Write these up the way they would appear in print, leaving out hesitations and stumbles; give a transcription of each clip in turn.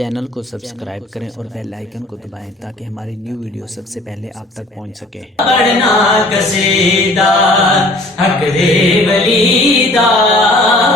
Channel को subscribe करें और बेल आइकन को दबाएं ताकि हमारी न्यू वीडियो सबसे पहले आप तक पहुंच सके। पढ़ना कसीदा हक दे वलीदा,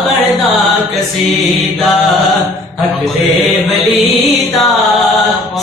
पढ़ना कसीदा हक दे वलीदा।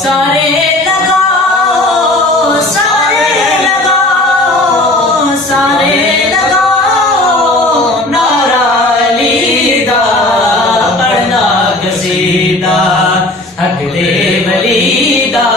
सारे लगाओ सारे लगाओ सारे लगाओ नारा अलीदा, पढ़ना कसीदा हक दे वलीदा,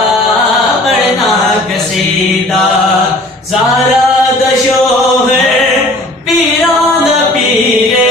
पढ़ना कसीदा। ज़हरा दा शोहर पीरां दा पीरे,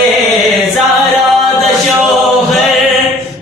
ज़हरा दा शोहर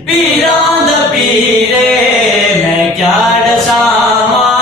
पीरां दा पीरे। मैं क्या दसावां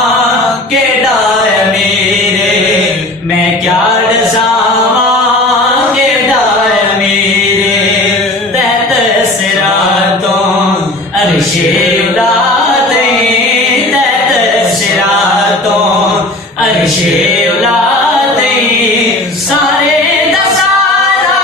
केड़ा है मेरे, मैं क्या दसावां केड़ा है मेरे। तहत सिरातों अर्शे उलाते, तहत सिरातों अर्शे उलाते। सारे दसारा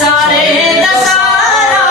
सारे दसारा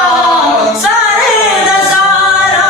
सारे दसारा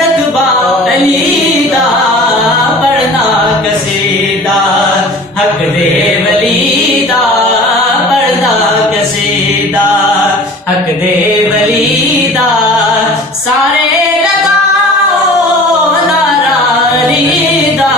रकबा अलीदा, पढ़ना कसीदा हक दे वलीदा, पढ़ना कसीदा हक दे वलीदा। सारे लगाओ नारा अलीदा,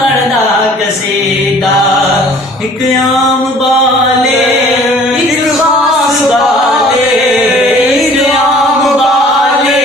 पढ़ना कसीदा। एक आम बाले एक खास बाले, एक आम बाले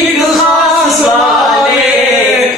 एक खास बाले।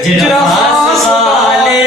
जेड़ा खास बाले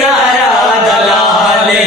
ज़हरा दलाले,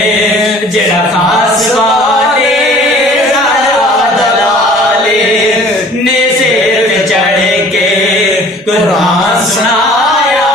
जेड़ा खास बाले ज़हरा दलाले। नेज़े ते चढ़ के कुरान सुनाया,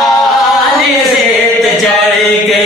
नेज़े ते चढ़ के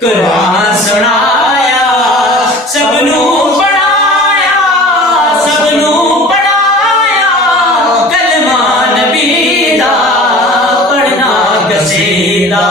कुरान सुनाया। सबनू पढ़ाया सबनू पढ़ाया कलमा नबी दा, पढ़ना कसीदा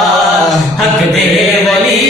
हक दे वली